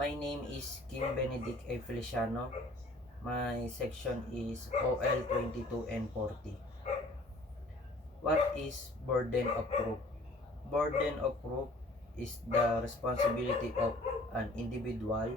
My name is Kim Benedict A. Feliciano. My section is OL 22 and 40. What is burden of proof? Burden of proof is the responsibility of an individual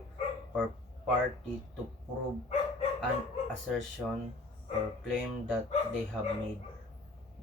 or party to prove an assertion or claim that they have made.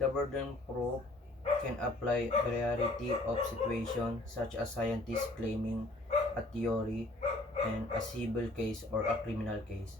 The burden proof can apply variety of situations such as scientists claiming a theory and a civil case or a criminal case.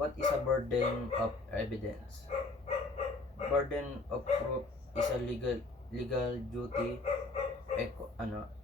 What is a burden of evidence? Burden of proof is a legal duty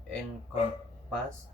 encompass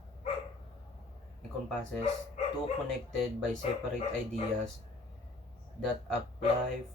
encompasses two connected by separate ideas that apply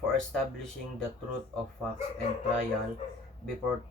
for establishing the truth of facts and trial before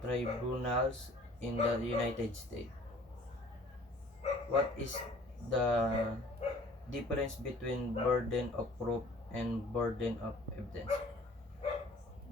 tribunals in the United States. What is the difference between burden of proof and burden of evidence?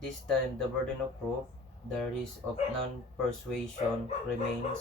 This time, the burden of proof, the risk of non-persuasion remains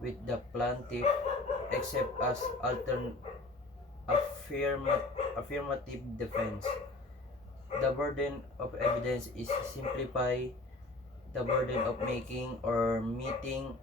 with the plaintiff except as affirmative defense. The burden of evidence is simplify the burden of making or a meeting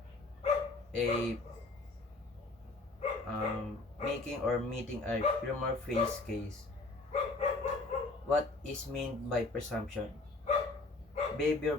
a prima facie case. What is meant by presumption? Behavior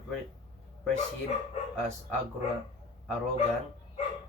perceived as arrogant,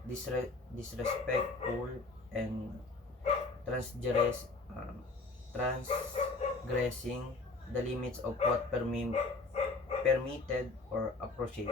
disrespectful, and transgressing the limits of what permitted or appropriate.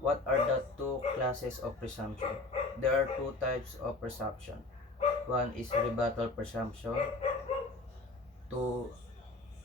What are the two classes of presumption? There are two types of presumption. One is rebuttal presumption, two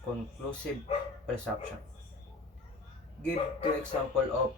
conclusive presumption. Give two example of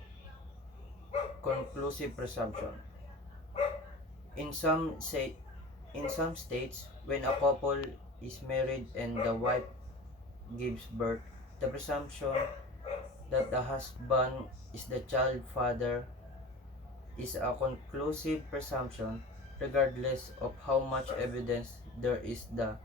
conclusive presumption. In some states, when a couple is married and the wife gives birth, the presumption that the husband is the child father is a conclusive presumption regardless of how much evidence there is the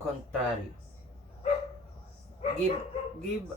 contrary. Give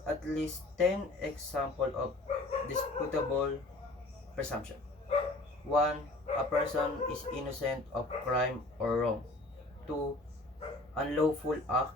at least 10 examples of disputable presumption. 1. A person is innocent of crime or wrong. 2. Unlawful act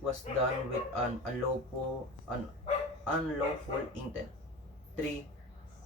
was done with an unlawful intent. 3.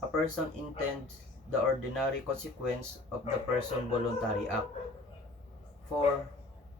A person intends the ordinary consequence of the person's voluntary act. 4.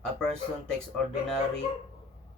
A person takes ordinary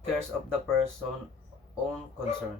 cares of the person's own concern.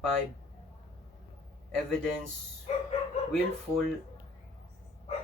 5. Evidence willful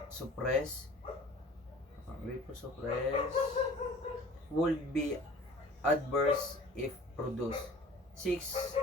suppress would be adverse if produced. 6.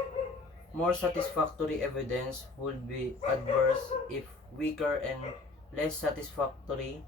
More satisfactory evidence would be adverse if weaker and less satisfactory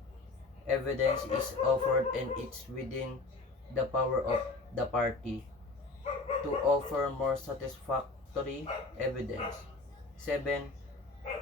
evidence is offered, and it's within the power of the party to offer more satisfactory evidence. 7.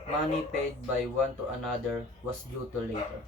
Money paid by one to another was due to later.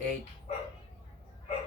8.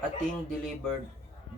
A thing delivered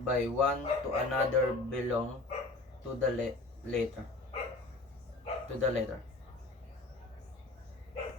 by one to another belong to the later.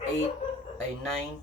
8 ay 9.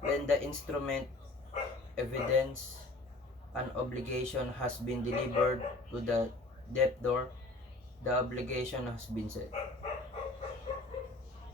When the instrument evidence an obligation has been delivered to the debtor, the obligation has been set.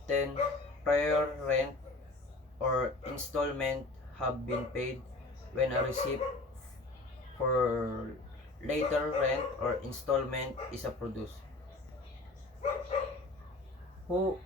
10. Prior rent or installment have been paid when a receipt for later rent or installment is produced. Who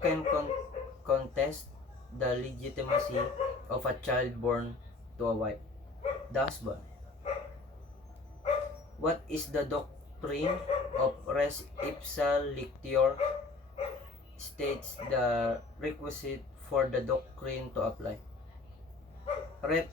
can contest the legitimacy of a child born to a wife? The husband. What is the doctrine of res ipsa lictior? States the requisite for the doctrine to apply. Res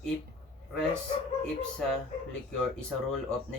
ipsa lictior is a rule of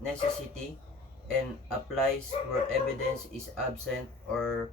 necessity and applies where evidence is absent or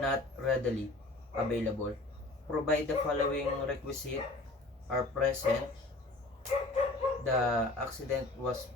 not readily available. Provide the following requisite are present. The accident was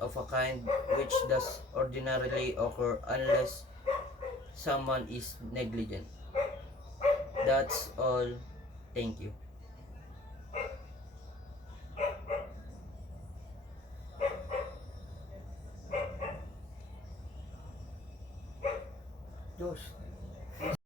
of a kind which does ordinarily occur unless someone is negligent. That's all. Thank you. Josh,